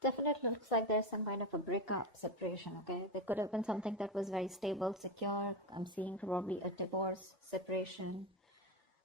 Definitely looks like there's some kind of a breakup, separation, okay? There could have been something that was very stable, secure. I'm seeing probably a divorce, separation,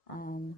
um,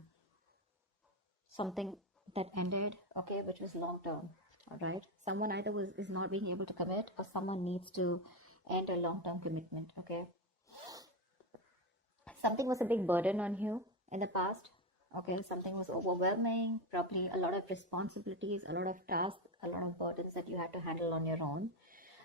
something that ended, okay, which was long term, all right? Someone either is not being able to commit, or someone needs to end a long term commitment, okay? Something was a big burden on you in the past, okay? Something was overwhelming, probably a lot of responsibilities, a lot of tasks, a lot of burdens that you had to handle on your own.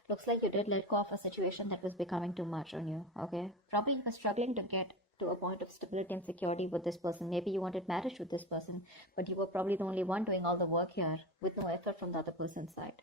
Looks like you did let go of a situation that was becoming too much on you, okay? Probably you were struggling to get to a point of stability and security with this person. Maybe you wanted marriage with this person, but you were probably the only one doing all the work here with no effort from the other person's side.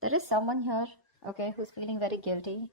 There is someone here, okay, who's feeling very guilty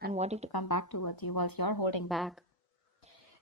and wanting to come back towards you whilst you're holding back.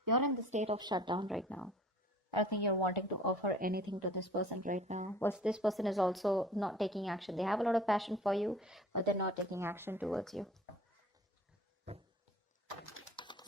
You're in the state of shutdown right now. I think you're wanting to offer anything to this person right now. Whilst this person is also not taking action. They have a lot of passion for you, but they're not taking action towards you.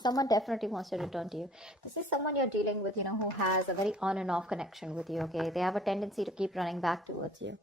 Someone definitely wants to return to you. This is someone you're dealing with, who has a very on and off connection with you, okay? They have a tendency to keep running back towards you.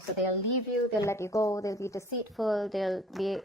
So they'll leave you, they'll let you go, they'll be deceitful, they'll be,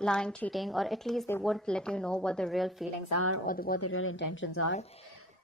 lying, cheating, or at least they won't let you know what the real feelings are or what the real intentions are.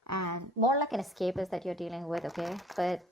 And more like an escapist that you're dealing with, okay? But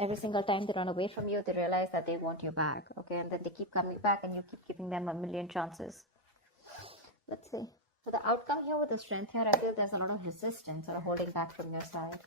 every single time they run away from you, they realize that they want you back, okay? And then they keep coming back and you keep giving them a million chances. Let's see. So the outcome here with the strength here, I feel there's a lot of resistance or holding back from your side.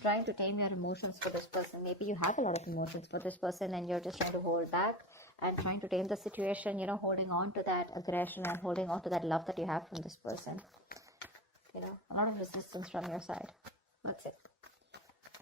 Trying to tame your emotions for this person. Maybe you have a lot of emotions for this person and you're just trying to hold back and trying to tame the situation, holding on to that aggression and holding on to that love that you have from this person. A lot of resistance from your side. That's it.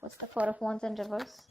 What's the Four of Wands in reverse?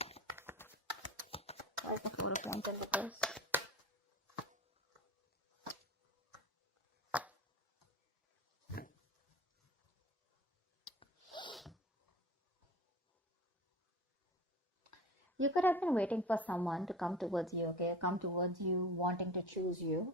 Why is the Four of Wands in reverse? You could have been waiting for someone to come towards you, okay? Come towards you, wanting to choose you.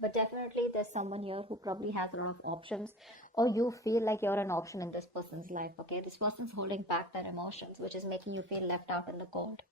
But definitely there's someone here who probably has a lot of options, or you feel like you're an option in this person's life, okay? This person's holding back their emotions, which is making you feel left out in the cold.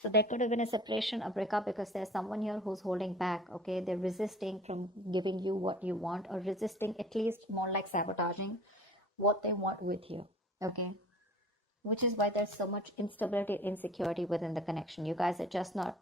So there could have been a separation, a breakup, because there's someone here who's holding back, okay? They're resisting from giving you what you want, or resisting, at least more like sabotaging what they want with you, okay? Which is why there's so much instability, insecurity within the connection. You guys are just not,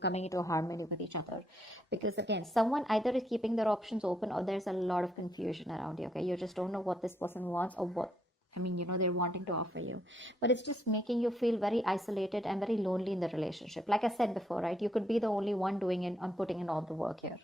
coming into harmony with each other. Because again, someone either is keeping their options open, or there's a lot of confusion around you, okay? You just don't know what this person wants, or what, they're wanting to offer you. But it's just making you feel very isolated and very lonely in the relationship. Like I said before, right? You could be the only one doing it and putting in all the work here.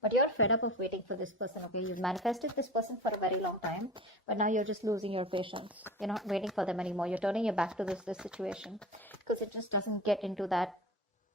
But you're fed up of waiting for this person, okay? You've manifested this person for a very long time, but now you're just losing your patience. You're not waiting for them anymore. You're turning your back to this situation because it just doesn't get into that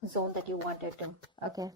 zone that you wanted to, okay?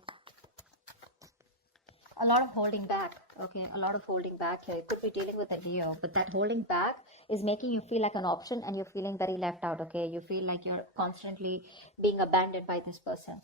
A lot of holding back, okay? A lot of holding back here. You could be dealing with a Leo, but that holding back is making you feel like an option, and you're feeling very left out, okay? You feel like you're constantly being abandoned by this person.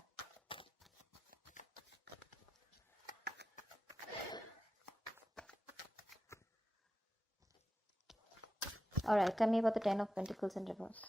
All right, tell me about the Ten of Pentacles in reverse.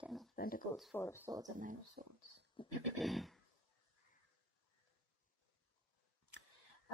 Ten of Pentacles, Four of Swords, and Nine of Swords.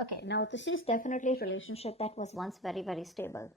Okay, now this is definitely a relationship that was once very, very stable.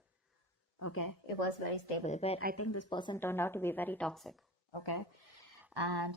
Okay, it was very stable, but I think this person turned out to be very toxic. Okay, and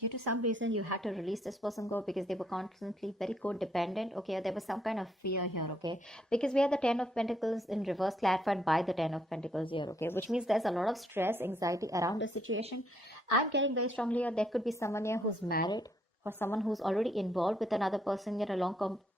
due to some reason you had to release this person go, because they were constantly very codependent. Okay, there was some kind of fear here. Okay, because we have the Ten of Pentacles in reverse clarified by the Ten of Pentacles here. Okay, which means there's a lot of stress, anxiety around the situation. I'm getting very strongly here there could be someone here who's married, or someone who's already involved with another person in a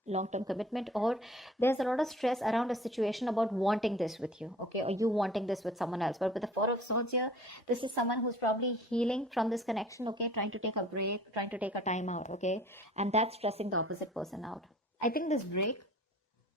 long-term commitment, or there's a lot of stress around a situation about wanting this with you, okay, or you wanting this with someone else. But with the Four of Swords here, this is someone who's probably healing from this connection, okay, trying to take a break, trying to take a time out, okay, and that's stressing the opposite person out. I think this break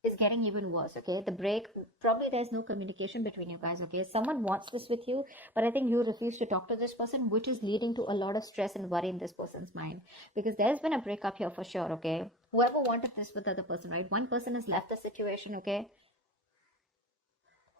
is getting even worse. Okay, the break, probably there's no communication between you guys. Okay, someone wants this with you, but I think you refuse to talk to this person, which is leading to a lot of stress and worry in this person's mind, because there's been a breakup here for sure. Okay, whoever wanted this with the other person, right? One person has left the situation. Okay,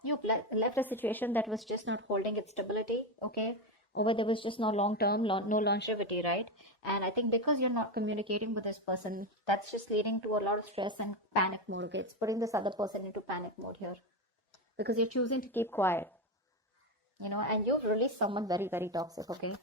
you left a situation that was just not holding its stability. Okay, or where there was just no long term, no longevity, right? And I think because you're not communicating with this person, that's just leading to a lot of stress and panic mode. Okay, it's putting this other person into panic mode here, because you're choosing to keep quiet, you know, and you've released someone very, very toxic. Okay,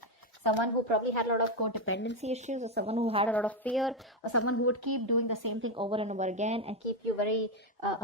someone who probably had a lot of codependency issues, or someone who had a lot of fear, or someone who would keep doing the same thing over and over again and keep you very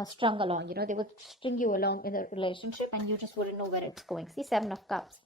strung along. You know, they would string you along in the relationship and you just wouldn't know where it's going. See, 7 of Cups.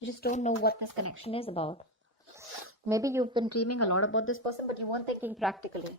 You just don't know what this connection is about. Maybe you've been dreaming a lot about this person, but you weren't thinking practically.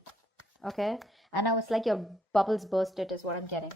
Okay, and now it's like your bubbles bursted is what I'm getting.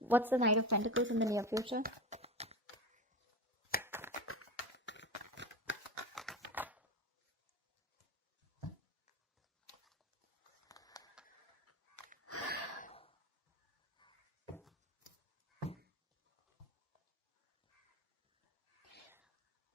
What's the Knight of Pentacles in the near future?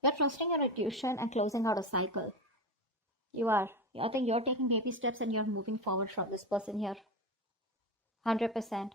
You're trusting your intuition and closing out a cycle. You are. I think you're taking baby steps and you're moving forward from this person here. 100%.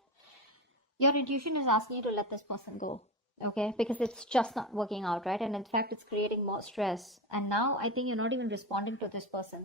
Your intuition is asking you to let this person go. Okay, because it's just not working out, right? And in fact, it's creating more stress. And now I think you're not even responding to this person.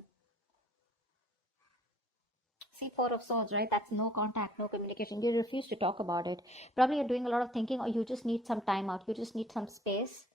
See, 4 of Swords, right? That's no contact, no communication. You refuse to talk about it. Probably you're doing a lot of thinking, or you just need some time out. You just need some space.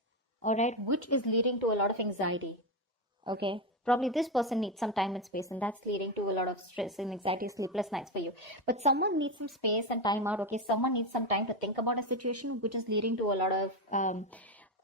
All right, which is leading to a lot of anxiety. Okay, probably this person needs some time and space, and that's leading to a lot of stress and anxiety, sleepless nights for you. But someone needs some space and time out. Okay, someone needs some time to think about a situation, which is leading to a lot of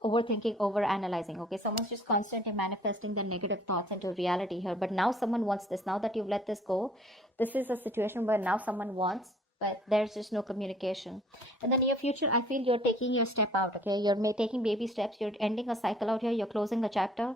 overthinking, over analyzing. Okay, someone's just constantly manifesting their negative thoughts into reality here. But now someone wants this. Now that you've let this go, this is a situation where now someone wants, but there's just no communication. In the near future, I feel you're taking your step out. Okay, you're taking baby steps. You're ending a cycle out here. You're closing a chapter,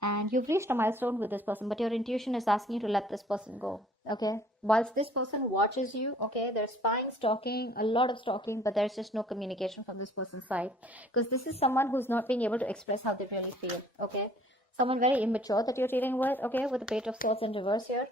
and you've reached a milestone with this person, but your intuition is asking you to let this person go. Okay, whilst this person watches you, okay, there's spying, stalking, a lot of stalking, but there's just no communication from this person's side, because this is someone who's not being able to express how they really feel. Okay, someone very immature that you're dealing with. Okay, with the Page of Swords in reverse here.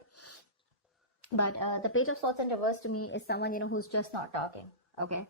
But the Page of Swords in reverse to me is someone, you know, who's just not talking. Okay,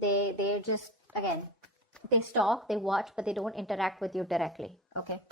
they just, again, they stalk, they watch, but they don't interact with you directly. Okay,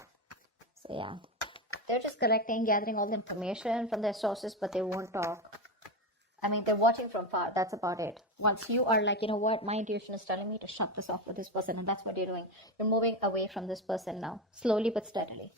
so yeah, they're just collecting, gathering all the information from their sources, but they won't talk. I mean, they're watching from far. That's about it. Once you are like, you know what, my intuition is telling me to shut this off with this person, and that's what you're doing. You're moving away from this person now, slowly but steadily.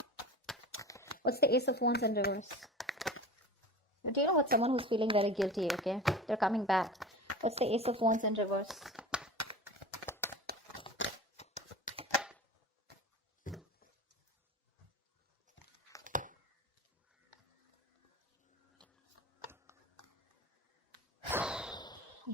What's the Ace of Wands in reverse? Do you know what? Someone who's feeling very guilty. Okay, they're coming back. What's the Ace of Wands in reverse?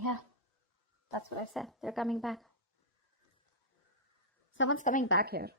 Yeah, that's what I said. They're coming back. Someone's coming back here.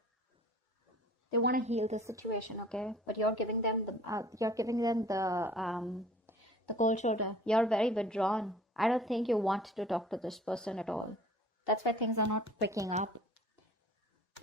They want to heal the situation, okay? But you're giving them the cold shoulder. You're very withdrawn. I don't think you want to talk to this person at all. That's why things are not picking up.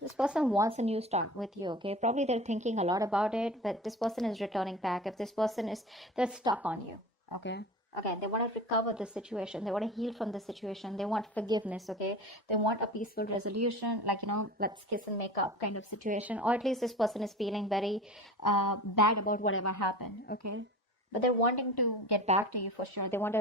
This person wants a new start with you, okay? Probably they're thinking a lot about it, but this person is returning back. If this person is, they're stuck on you, okay? Again, they want to recover the situation. They want to heal from the situation. They want forgiveness, okay? They want a peaceful resolution, like, you know, let's kiss and make up kind of situation. Or at least this person is feeling very bad about whatever happened, okay? But they're wanting to get back to you for sure. They want a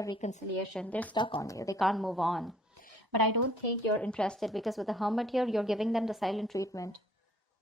reconciliation. They're stuck on you. They can't move on. But I don't think you're interested, because with the Hermit here, you're giving them the silent treatment.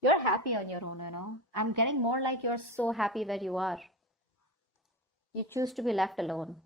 You're happy on your own, you know? I'm getting more like you're so happy where you are. You choose to be left alone.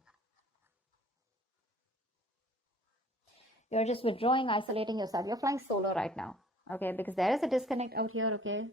You're just withdrawing, isolating yourself. You're flying solo right now, okay? Because there is a disconnect out here, okay?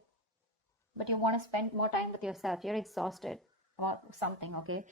But you want to spend more time with yourself. You're exhausted about something, okay?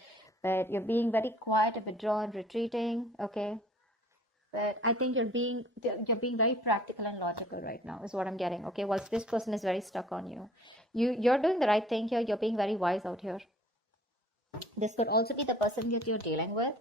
But you're being very quiet, withdrawn, retreating, okay? But I think you're being very practical and logical right now, is what I'm getting, okay? Whilst this person is very stuck on you. You're doing the right thing here. You're being very wise out here. This could also be the person that you're dealing with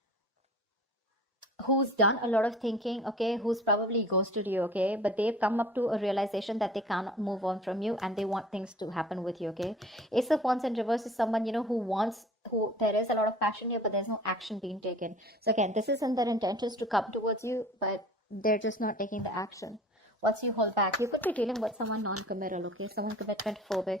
who's done a lot of thinking, okay, who's probably ghosted you, okay, but they've come up to a realization that they cannot move on from you and they want things to happen with you, okay. Ace of Wands in reverse is someone, you know, who there is a lot of passion here, but there's no action being taken. So again, this is in their intentions to come towards you, but they're just not taking the action. What's you hold back? You could be dealing with someone non-committal, okay, someone commitment phobic.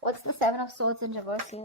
What's the Seven of Swords in reverse here?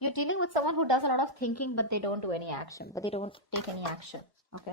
You're dealing with someone who does a lot of thinking, but they don't do any action, but they don't take any action, okay?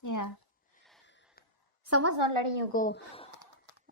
Yeah. Someone's not letting you go,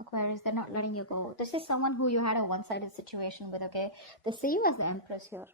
Aquarius. They're not letting you go. This is someone who you had a one-sided situation with, okay? They see you as the Empress here.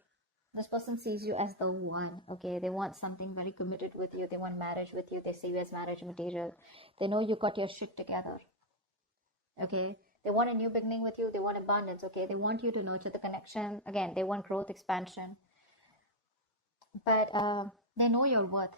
This person sees you as the one, okay? They want something very committed with you. They want marriage with you. They see you as marriage material. They know you got your shit together, okay? They want a new beginning with you. They want abundance, okay? They want you to nurture the connection. Again, they want growth, expansion. But they know your worth.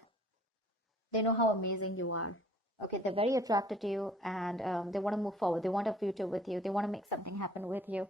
They know how amazing you are. Okay, they're very attracted to you, and they want to move forward. They want a future with you. They want to make something happen with you.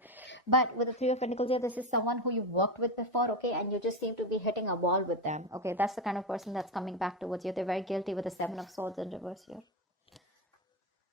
But with the Three of Pentacles here, this is someone who you've worked with before, okay, and you just seem to be hitting a wall with them. Okay, that's the kind of person that's coming back towards you. They're very guilty with the Seven of Swords in reverse here.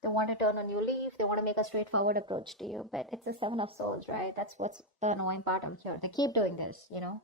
They want to turn a new leaf. They want to make a straightforward approach to you, but it's a Seven of Swords, right? That's what's the annoying part of here. They keep doing this, you know.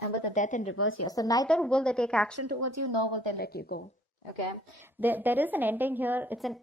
And with the Death in reverse here, so neither will they take action towards you, nor will they let you go, okay. There is an ending here. It's an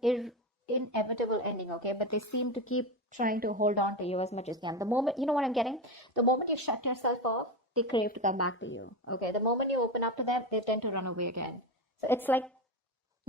inevitable ending, okay, but they seem to keep trying to hold on to you as much as can. The moment, you know what I'm getting, the moment you shut yourself off, they crave to come back to you, okay. The moment you open up to them, they tend to run away again. So it's like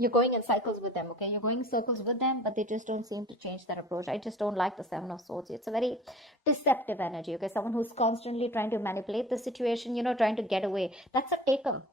you're going in cycles with them, okay. You're going in circles with them, but they just don't seem to change their approach. I just don't like the Seven of Swords. It's a very deceptive energy, okay. Someone who's constantly trying to manipulate the situation, you know, trying to get away. That's a taker.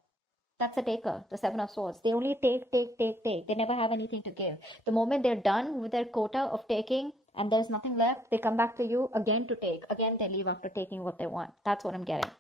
That's a taker. The Seven of Swords. They only take. They never have anything to give. The moment they're done with their quota of taking and there's nothing left, they come back to you again to take. Again, they leave after taking what they want. That's what I'm getting.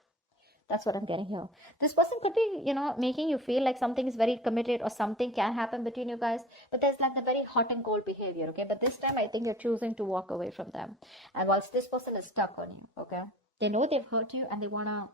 That's what I'm getting here. This person could be, you know, making you feel like something is very committed or something can happen between you guys. But there's like the very hot and cold behavior, okay? But this time I think you're choosing to walk away from them. And whilst this person is stuck on you, okay? They know they've hurt you and they want to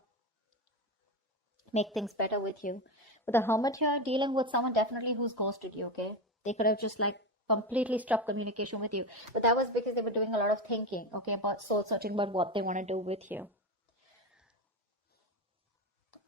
make things better with you. With the Hermit here, dealing with someone definitely who's ghosted you, okay? They could have just like completely stopped communication with you. But that was because they were doing a lot of thinking, okay, about soul searching about what they want to do with you.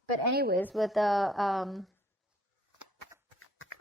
But anyways, with the,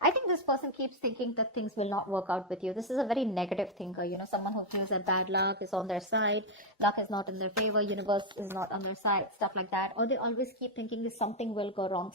I think this person keeps thinking that things will not work out with you. This is a very negative thinker, you know, someone who feels that bad luck is on their side, luck is not in their favor, universe is not on their side, stuff like that. Or they always keep thinking that something will go wrong,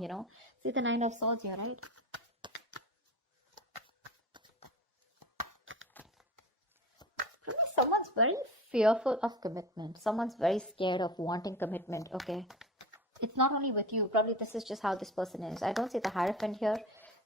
you know. See the Nine of Swords here, right? Someone's very fearful of commitment. Someone's very scared of wanting commitment, okay? It's not only with you. Probably this is just how this person is. I don't see the Hierophant here.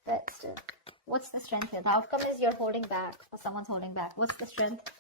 But still, what's the strength here? The outcome is you're holding back, or someone's holding back. What's the strength?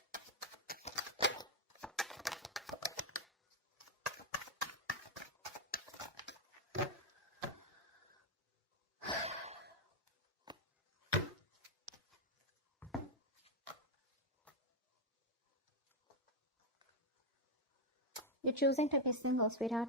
You're choosing to be single, sweetheart.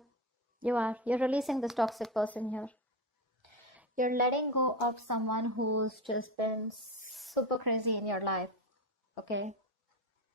You are. You're releasing this toxic person here. You're letting go of someone who's just been super crazy in your life. Okay?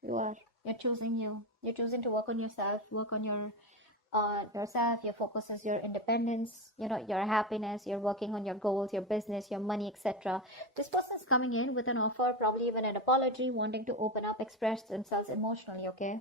You are. You're choosing you. You're choosing to work on yourself, work on yourself. Your focus is your independence, you know, your happiness. You're working on your goals, your business, your money, etc. This person's coming in with an offer, probably even an apology, wanting to open up, express themselves emotionally, okay?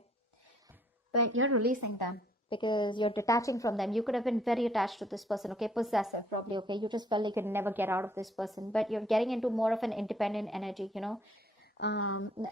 But you're releasing them because you're detaching from them. You could have been very attached to this person, okay? Possessive, probably, okay? You just felt like you could never get out of this person, but you're getting into more of an independent energy, you know?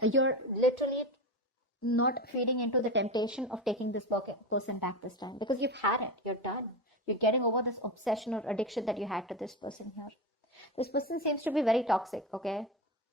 You're literally not feeding into the temptation of taking this person back this time because you've had it. You're done. You're getting over this obsession or addiction that you had to this person here. This person seems to be very toxic, okay?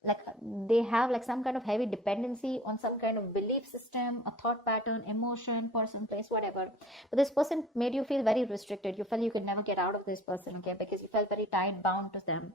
like they have like some kind of heavy dependency on some kind of belief system, a thought pattern, emotion, person, place, whatever. But this person made you feel very restricted. You felt you could never get out of this person, okay, because you felt very tied, bound to them.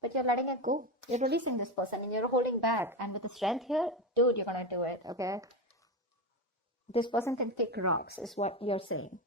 But you're letting it go. You're releasing this person and you're holding back. And with the strength here, dude, you're gonna do it, okay? This person can kick rocks, is what you're saying.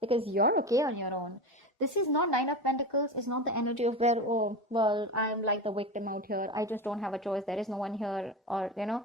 Because you're okay on your own. This is not Nine of Pentacles. It's not the energy of where, oh, well, I'm like the victim out here. I just don't have a choice. There is no one here. Or, you know,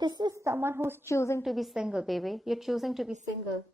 this is someone who's choosing to be single, baby. You're choosing to be single.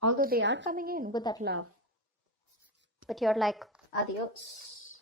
Although they are coming in with that love. But you're like, adios.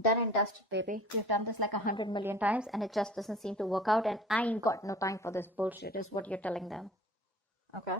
Done and dusted, baby. You've done this like 100 million times and it just doesn't seem to work out. And I ain't got no time for this bullshit, is what you're telling them. Okay?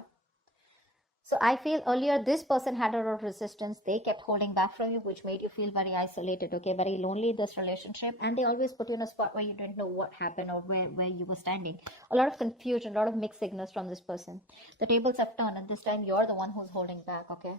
So I feel earlier this person had a lot of resistance. They kept holding back from you, which made you feel very isolated, okay, very lonely in this relationship. And they always put you in a spot where you didn't know what happened or where you were standing. A lot of confusion, a lot of mixed signals from this person. The tables have turned and this time you're the one who's holding back, okay?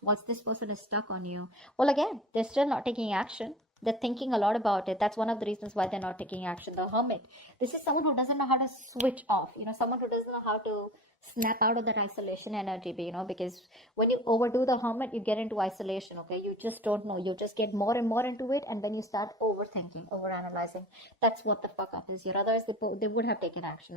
Once this person is stuck on you, well, again, they're still not taking action. They're thinking a lot about it. That's one of the reasons why they're not taking action. The Hermit. This is someone who doesn't know how to switch off. You know, someone who doesn't know how to snap out of that isolation energy, you know, because when you overdo the Hermit, you get into isolation, okay? You just don't know. You just get more and more into it, and then you start overthinking, overanalyzing. That's what the fuck up is here. Otherwise, they would have taken action,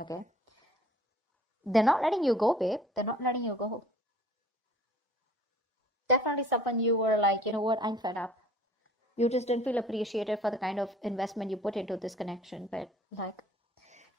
okay? They're not letting you go, babe. They're not letting you go. Definitely someone you were like, you know what, I'm fed up. You just didn't feel appreciated for the kind of investment you put into this connection. But like,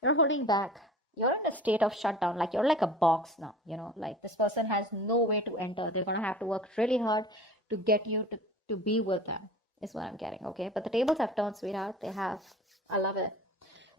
you're holding back. You're in a state of shutdown. Like, you're like a box now, you know, like this person has no way to enter. They're going to have to work really hard to get you to be with them, is what I'm getting, okay? But the tables have turned, sweetheart. They have. I love it.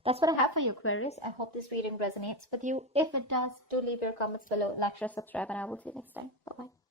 That's what I have for you, Aquarius. I hope this reading resonates with you. If it does, do leave your comments below, like, share, subscribe, and I will see you next time. Bye-bye.